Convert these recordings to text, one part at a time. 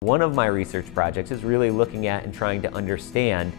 One of my research projects is really looking at and trying to understand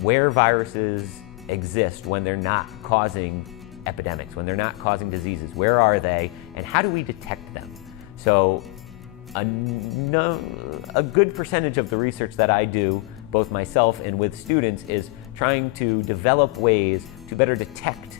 where viruses exist when they're not causing epidemics, when they're not causing diseases. Where are they, and how do we detect them? So a good percentage of the research that I do, both myself and with students, is trying to develop ways to better detect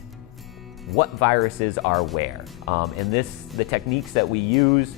what viruses are where. The techniques that we use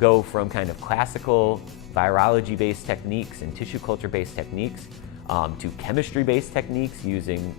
go from kind of classical virology-based techniques and tissue culture-based techniques to chemistry-based techniques using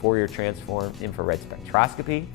Fourier transform infrared spectroscopy,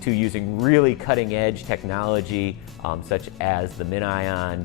to using really cutting-edge technology such as the MinION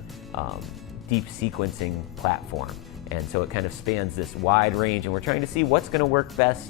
deep sequencing platform. And so it kind of spans this wide range, and we're trying to see what's going to work best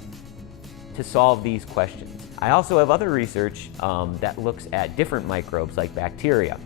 to solve these questions. I also have other research that looks at different microbes like bacteria.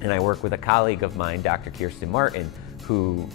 And I work with a colleague of mine, Dr. Kirsten Martin, who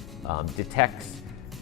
detects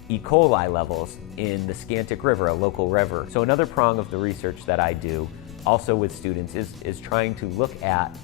E. coli levels in the Scantic River, a local river. So another prong of the research that I do, also with students, is trying to look at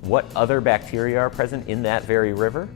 what other bacteria are present in that very river,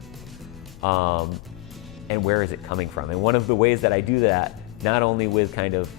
and where is it coming from. And one of the ways that I do that, not only with kind of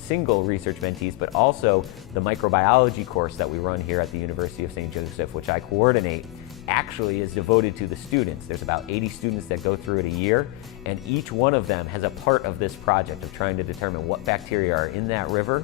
single research mentees, but also the microbiology course that we run here at the University of St. Joseph, which I coordinate, actually is devoted to the students. There's about 80 students that go through it a year, and each one of them has a part of this project of trying to determine what bacteria are in that river.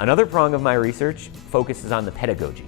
Another prong of my research focuses on the pedagogy,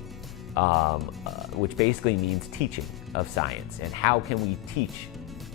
which basically means teaching of science, and how can we teach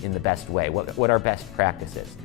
in the best way, what are best practices.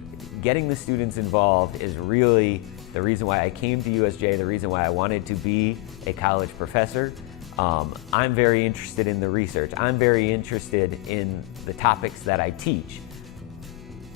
Getting the students involved is really the reason why I came to USJ, the reason why I wanted to be a college professor. I'm very interested in the research. I'm very interested in the topics that I teach.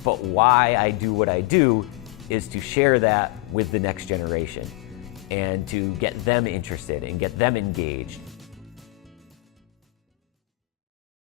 But why I do what I do is to share that with the next generation and to get them interested and get them engaged.